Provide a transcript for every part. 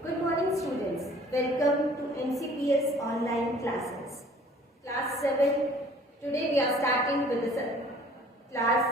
Good morning students. Welcome to NCPS online classes. Class 7. Today we are starting with the class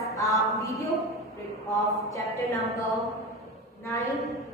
video of chapter number 9,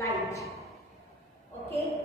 Light. Okay.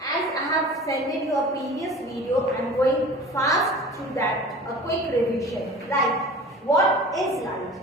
As I have sent you a previous video, I am going fast through that. A quick revision. Light. What is light?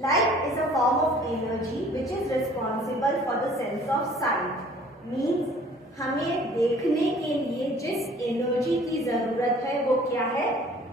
Light is a form of energy which is responsible for the sense of sight. Means हमें देखने के लिए जिस energy की जरूरत है वो क्या है?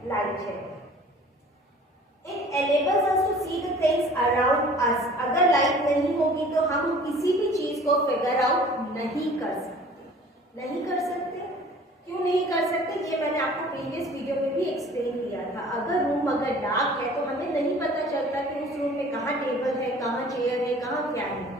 लाइट है. It enables us to see the things around us. अगर लाइट नहीं होगी तो हम किसी भी चीज को फिगर आउट नहीं कर सकते. क्यों नहीं कर सकते? ये मैंने आपको प्रीवियस वीडियो में भी एक्सप्लेन किया था. अगर रूम अगर डार्क है तो हमें नहीं पता चलता कि उस रूम में कहाँ टेबल है, कहाँ चेयर है, कहाँ फैन है.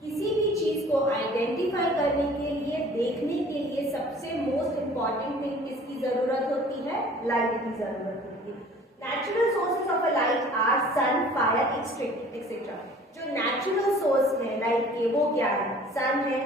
किसी भी चीज को आइडेंटिफाई करने के लिए, देखने के लिए सबसे मोस्ट इम्पॉर्टेंट थिंग किसकी जरूरत होती है? लाइट की जरूरत होती है. Natural sources of a light are sun, fire, etcetera. जो नेचुरल सोर्स है लाइट के वो क्या है? सन है,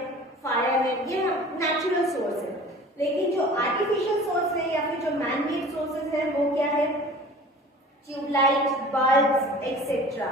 फायर है, ये नेचुरल सोर्स है. लेकिन जो आर्टिफिशियल सोर्स है या फिर जो मैन मेड सोर्सेज है वो क्या है? Tubelight, bulbs, etcetera.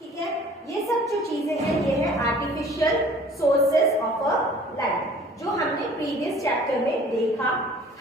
ठीक है, ये सब जो चीजें हैं ये है artificial sources of a light, जो हमने प्रीवियस चैप्टर में देखा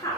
था.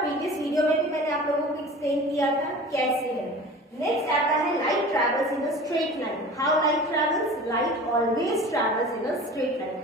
प्रीवियस वीडियो में भी मैंने आप लोगों को एक्सप्लेन किया था कैसे है. नेक्स्ट आता है light travels in a straight line. How light travels? Light always travels in a straight line.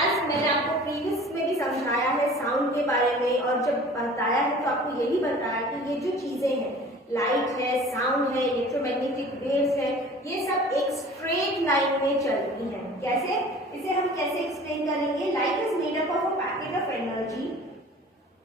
As मैंने आपको प्रीवियस में भी समझाया है साउंड के बारे में, और जब बताया है तो आपको यही बताया कि ये जो चीजें हैं, लाइट है, साउंड है, इलेक्ट्रोमैग्नेटिक वेव्स है, ये सब एक स्ट्रेट लाइन में चलती हैं. कैसे? इसे हम कैसे एक्सप्लेन करेंगे? Light is made up of a packet of energy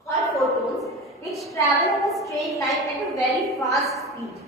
called photons which travel in a straight line at a very fast speed.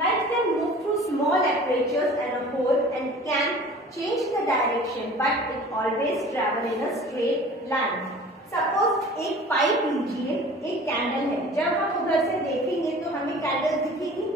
Light can move through small apertures and a hole and can change the direction, but it always travel in a straight line. Suppose एक pipe लीजिए, एक candle है. जब हम उधर से देखेंगे तो हमें कैंडल दिखेगी,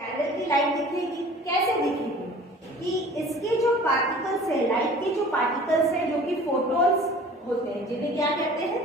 कैंडल की लाइट दिखेगी. कैसे दिखेगी? कि इसके जो पार्टिकल्स है, लाइट के जो पार्टिकल्स है जो कि फोटॉन्स होते हैं, जिन्हें क्या कहते हैं?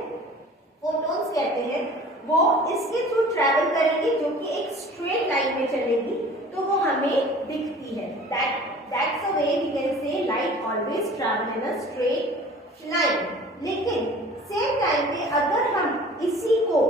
फोटॉन्स कहते हैं. वो इसके थ्रू ट्रैवल करेंगे जो कि एक स्ट्रेट लाइन में चलेगी, तो वो हमें दिखती है. That's the way we can say light always travel in a straight line. लेकिन सेम टाइम पे अगर हम इसी को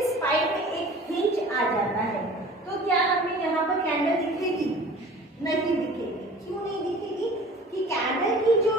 इस पाइप में एक हिंच आ जाता है तो क्या हमें यहाँ पर कैंडल दिखेगी? नहीं दिखेगी. क्यों नहीं दिखेगी? कि कैंडल की जो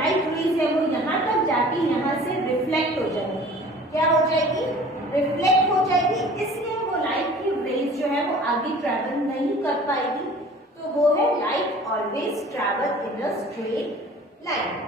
लाइट रेज है वो यहाँ तक जाके यहाँ से रिफ्लेक्ट हो जाएगी. क्या हो जाएगी? रिफ्लेक्ट हो जाएगी. इसलिए वो लाइट की रेज जो है वो आगे ट्रैवल नहीं कर पाएगी. तो वो है light always travel in a straight line.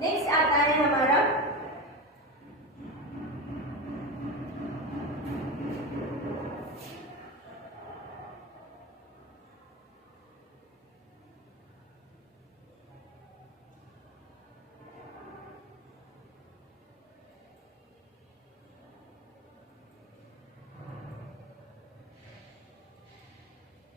Next आता है हमारा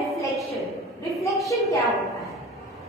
रिफ्लेक्शन. रिफ्लेक्शन क्या होता है?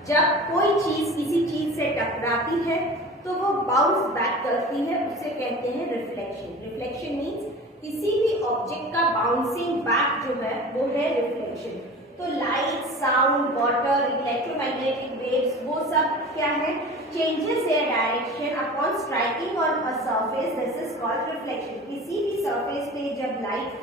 जब कोई चीज किसी चीज से टकराती है तो वो बाउंस बैक करती है, उसे कहते हैं रिफ्लेक्शन. रिफ्लेक्शन मींस किसी भी ऑब्जेक्ट का बाउंसिंग बैक जो है वो है रिफ्लेक्शन. तो light, sound, water, electromagnetic waves, वो सब क्या है? Changes their direction upon striking on a surface. This is called reflection. किसी भी सरफेस पे जब लाइट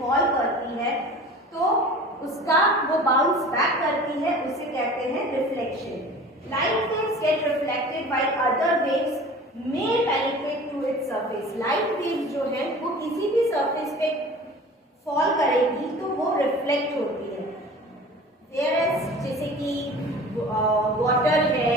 फॉल करती है तो उसका वो बाउंस बैक करती है, उसे कहते हैं reflection. Light waves get reflected while other waves may penetrate to its surface. Light waves जो है वो किसी भी सरफेस पे फॉल करेगी तो वो रिफ्लेक्ट होती है. जैसे कि वाटर है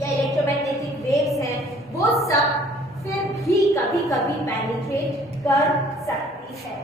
या इलेक्ट्रोमैग्नेटिक वेव्स हैं, वो सब फिर भी कभी कभी पेनिट्रेट कर सकती है.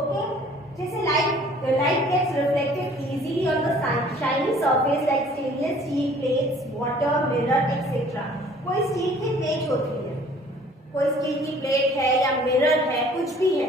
ओके. जैसे light gets reflected easily on the shiny surface like stainless steel plates, water, mirror, etc. कोई स्टील की प्लेट होती है, कोई स्टील की प्लेट है या मिरर है, कुछ भी है,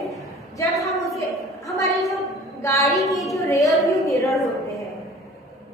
जब हम उसे हमारे जो गाड़ी के जो रेयर व्यू मिरर होते हैं,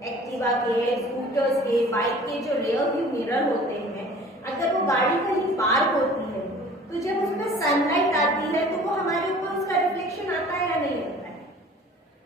एक्टिवा के, स्कूटर्स के, बाइक के जो रेयर व्यू मिरर होते हैं, अगर वो गाड़ी कहीं पार्क होती है तो जब उसमें सनलाइट आती है तो वो हमारे ऊपर उसका रिफ्लेक्शन आता है या नहीं आता है?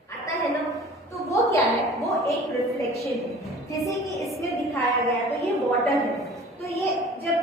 आता है ना। तो वो क्या है, वो एक रिफ्लेक्शन है। जैसे कि इसमें दिखाया गया, तो ये वाटर है, तो ये जब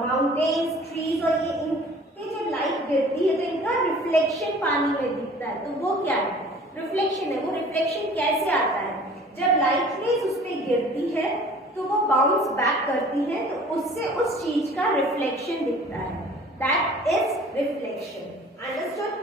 माउंटेन्स, ट्रीज और ये इन पे जब लाइट गिरती है तो इनका रिफ्लेक्शन पानी में दिखता है। तो वो क्या है, रिफ्लेक्शन है। वो रिफ्लेक्शन कैसे आता है, जब लाइट रेज उस पे गिरती है तो वो बाउंस बैक करती है, तो उससे उस चीज का रिफ्लेक्शन दिखता है। That is reflection. Understood.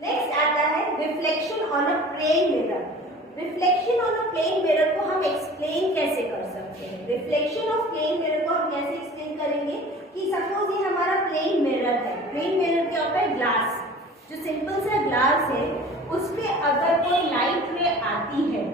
Next आता है reflection on a plane mirror. Reflection on a plane mirror को हम एक्सप्लेन कैसे कर सकते हैं? रिफ्लेक्शन ऑफ प्लेन मिरर को हम कैसे एक्सप्लेन करेंगे कि सपोज ये हमारा प्लेन मिरर है। प्लेन मिरर क्या होता है, ग्लास, जो सिंपल सा ग्लास है, उस पे अगर कोई लाइट रे आती है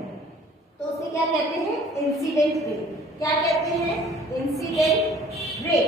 तो उसे क्या कहते हैं, इंसिडेंट रे। क्या कहते हैं, इंसिडेंट रे।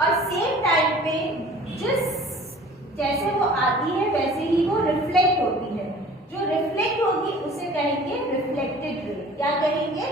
और सेम टाइम पे जिस जैसे वो आती है वैसे ही वो रिफ्लेक्ट होती है। जो रिफ्लेक्ट होगी उसे कहेंगे रिफ्लेक्टेड रे। क्या कहेंगे,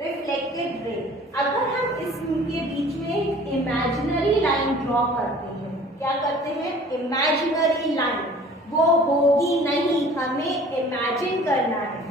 रिफ्लेक्टेड रे। अगर हम इसके बीच में इमेजिनरी लाइन ड्रॉ करते हैं, क्या करते हैं, इमेजिनरी लाइन, वो होगी नहीं, हमें इमेजिन करना है।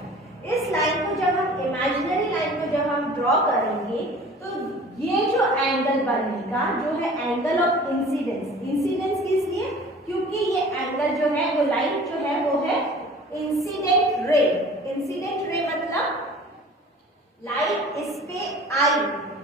इस लाइन को जब हम इमेजिनरी लाइन को जब हम ड्रॉ करेंगे तो ये जो एंगल बनेगा जो है एंगल ऑफ इंसिडेंस। इंसिडेंस किस लिए, क्योंकि ये एंगल जो है, वो लाइट जो है वो है इंसिडेंट रे। इंसिडेंट रे मतलब लाइट इस पे आई,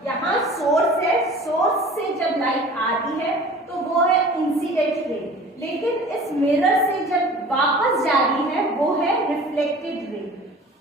यहाँ सोर्स है, सोर्स से जब लाइट आती है तो वो है इंसिडेंट रे, लेकिन इस मिरर से जब वापस जा रही है वो है रिफ्लेक्टेड रे।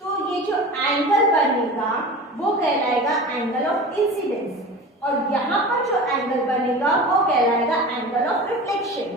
तो ये जो एंगल बनेगा वो कहलाएगा एंगल ऑफ इंसिडेंस, और यहाँ पर जो एंगल बनेगा वो कहलाएगा एंगल ऑफ रिफ्लेक्शन।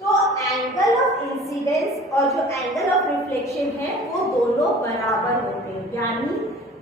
तो एंगल ऑफ इंसिडेंस और जो एंगल ऑफ रिफ्लेक्शन है वो दोनों बराबर होते हैं, यानी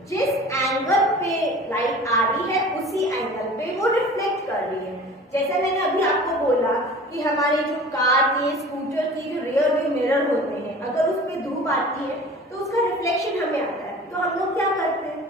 जिस एंगल पे लाइट आ रही है उसी एंगल पे वो रिफ्लेक्ट कर रही है। जैसे मैंने अभी आपको बोला कि हमारे जो कार के, स्कूटर की जो रियर व्यू मिरर होते हैं, अगर उस पे धूप आती है तो उसका रिफ्लेक्शन हमें आता है। तो हम लोग क्या करते हैं,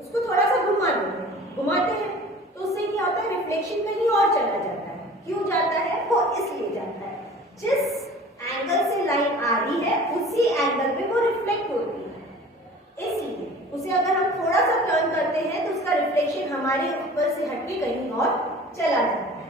उसको थोड़ा सा घुमा देते हैं, घुमाते हैं, तो उससे क्या होता है, रिफ्लेक्शन कहीं और चला जाता है। क्यों जाता है, वो इसलिए जाता है जिस एंगल से लाइन आ रही है उसी एंगल पे वो रिफ्लेक्ट होती है। इसलिए उसे अगर हम थोड़ा सा टर्न करते हैं तो उसका रिफ्लेक्शन हमारे ऊपर से हटके कहीं और चला जाता है।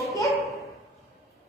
ओके,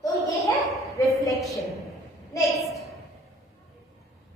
तो ये है reflection. Next,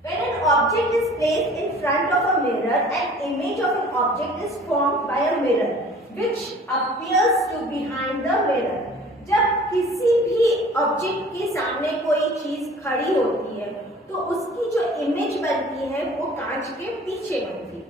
when an object is placed in front of a mirror, an image of an object is formed by a mirror which appears to behind the mirror. जब किसी भी ऑब्जेक्ट के सामने कोई चीज खड़ी होती है तो उसकी जो इमेज बनती है वो कांच के पीछे बनती है।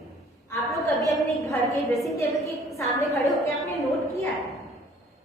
आप लोग कभी अपने घर के ड्रेसिंग टेबल के सामने खड़े होकर आपने नोट किया है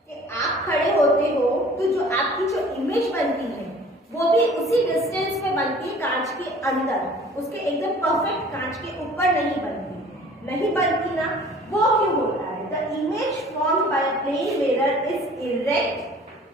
कि आप खड़े होते हो तो जो आपकी जो इमेज बनती है वो भी उसी डिस्टेंस में बनती है कांच के अंदर, उसके एकदम परफेक्ट कांच के ऊपर नहीं बनती ना। वो क्यों होता है? The image formed by a plane mirror is erect,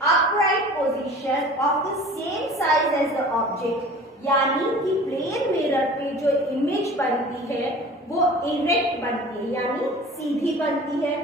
upright position of the same size as the object. यानी कि प्लेन मिरर पे जो इमेज बनती है वो इरेक्ट बनती है, यानी सीधी बनती है।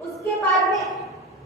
उसके बाद में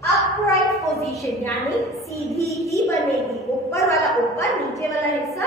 अपराइट पोजीशन, यानी सीधी ही बनेगी, ऊपर वाला ऊपर, नीचे वाला हिस्सा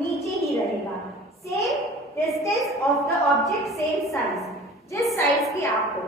नीचे ही रहेगा। Same distance of the object, same size, जिस साइज की आपको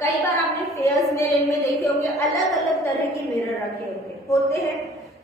कई बार आपने फेयर्स में देखे होंगे, अलग अलग तरह के मिरर रखे होते हैं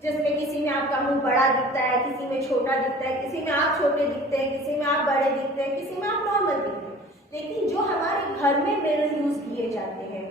जिसमें किसी में आपका मुंह बड़ा दिखता है, किसी में छोटा दिखता है, किसी में आप छोटे दिखते हैं, किसी में आप बड़े दिखते हैं, किसी में आप नॉर्मल दिखते हैं। लेकिन जो हमारे घर में मिरर यूज किए जाते हैं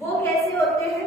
वो कैसे होते हैं?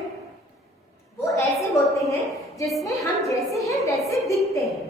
वो ऐसे होते हैं जिसमें हम जैसे हैं वैसे दिखते हैं।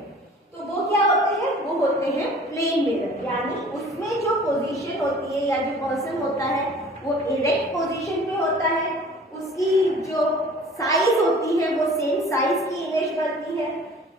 तो वो क्या होते हैं? वो होते हैं प्लेन मिरर, यानी उसमें जो पोजीशन होती है या जो पर्सन होता है वो इरेक्ट पोजीशन पे होता है, उसकी जो साइज होती है वो सेम साइज की इमेज बनती है,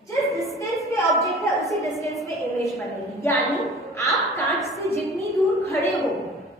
जिस डिस्टेंस पे ऑब्जेक्ट है उसी डिस्टेंस पे इमेज बनेगी। यानी आप कांच से जितनी दूर खड़े हो,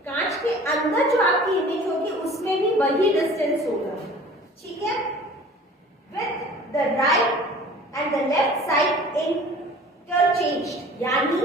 कांच के अंदर जो आपकी इमेज होगी उसमें भी वही डिस्टेंस होगा। ठीक है? With the right and the left side interchanged, यानी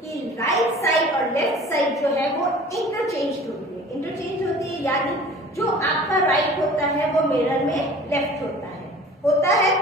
कि राइट साइड और लेफ्ट साइड जो है वो इंटरचेंज होती है। इंटरचेंज होती है यानी जो आपका राइट होता है वो मिरर में लेफ्ट होता है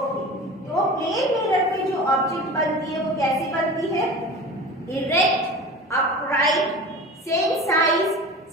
ओके। तो प्लेन मिरर पे जो ऑब्जेक्ट बनती है वो कैसी बनती है? Erect, upright, same size,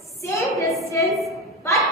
same distance, but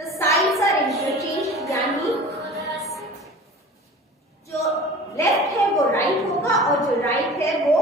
the sides are interchange, यानी जो लेफ्ट है वो राइट होगा और जो राइट है वो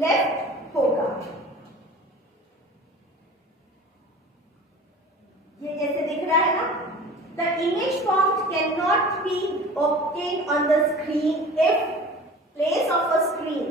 लेफ्ट होगा। ये जैसे दिख रहा है ना, the image formed cannot be obtained on the screen if place of a screen,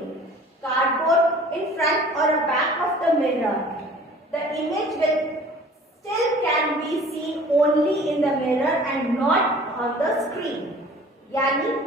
cardboard in front or a back of the mirror. The image will still can be seen only in the mirror and not on the screen. यानी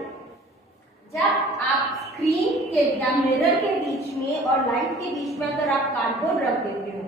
जब आप screen के या mirror के बीच में और light के बीच में अगर आप कार्डबोर्ड रख देते हो,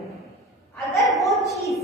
अगर वो चीज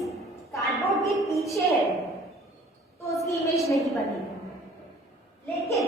कार्डबोर्ड के पीछे है तो उसकी इमेज नहीं बनेगी। लेकिन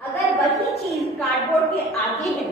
अगर वही चीज कार्डबोर्ड के आगे है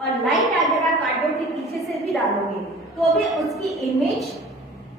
और लाइट अगर आप कार्डबोर्ड के पीछे से भी डालोगे तो भी उसकी इमेज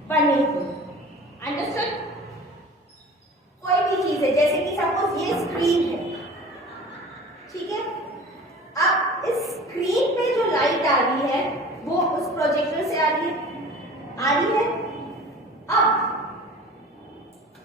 बनेगी। अंडरस्टैंड? कोई भी चीज है, जैसे कि सपोज ये स्क्रीन है, ठीक है। अब इस स्क्रीन पे जो लाइट आ रही है वो उस प्रोजेक्टर से आ रही है। अब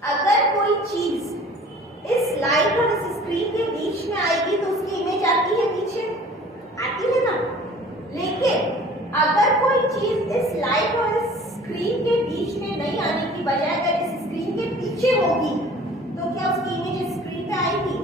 अगर कोई चीज इस लाइट और इस स्क्रीन के बीच में आएगी तो उसकी इमेज आती है पीछे, आती है ना। लेकिन अगर कोई चीज इस लाइट और इस स्क्रीन के बीच में नहीं आने की बजाय अगर इस स्क्रीन के पीछे होगी तो क्या उसकी इमेज इस स्क्रीन पे आएगी?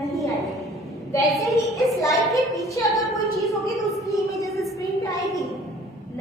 नहीं आएगी। वैसे ही इस लाइट के पीछे अगर कोई चीज होगी तो उसकी इमेज इस स्क्रीन पे आएगी?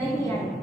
नहीं आएगी।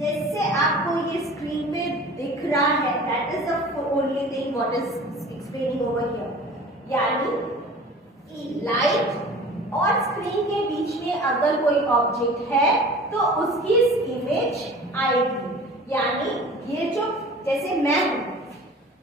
जिससे आपको ये स्क्रीन पे दिख रहा है, that is the only thing what is explaining over here. यानी कि लाइट और स्क्रीन के बीच में अगर कोई ऑब्जेक्ट है तो उसकी इमेज आएगी। यानी ये जो जैसे मैं हूं,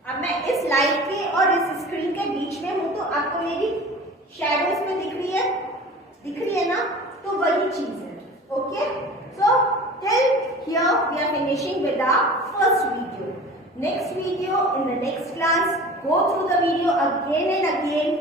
अब मैं इस लाइट के और इस स्क्रीन के बीच में हूं तो आपको मेरी शैडोज में दिख रही है ना, तो वही चीज है। Okay, so till here we are finishing with our first video. Next video, in the next class, go through the video again and again.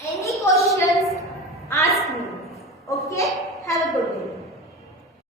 Any questions, ask me. Okay, have a good day.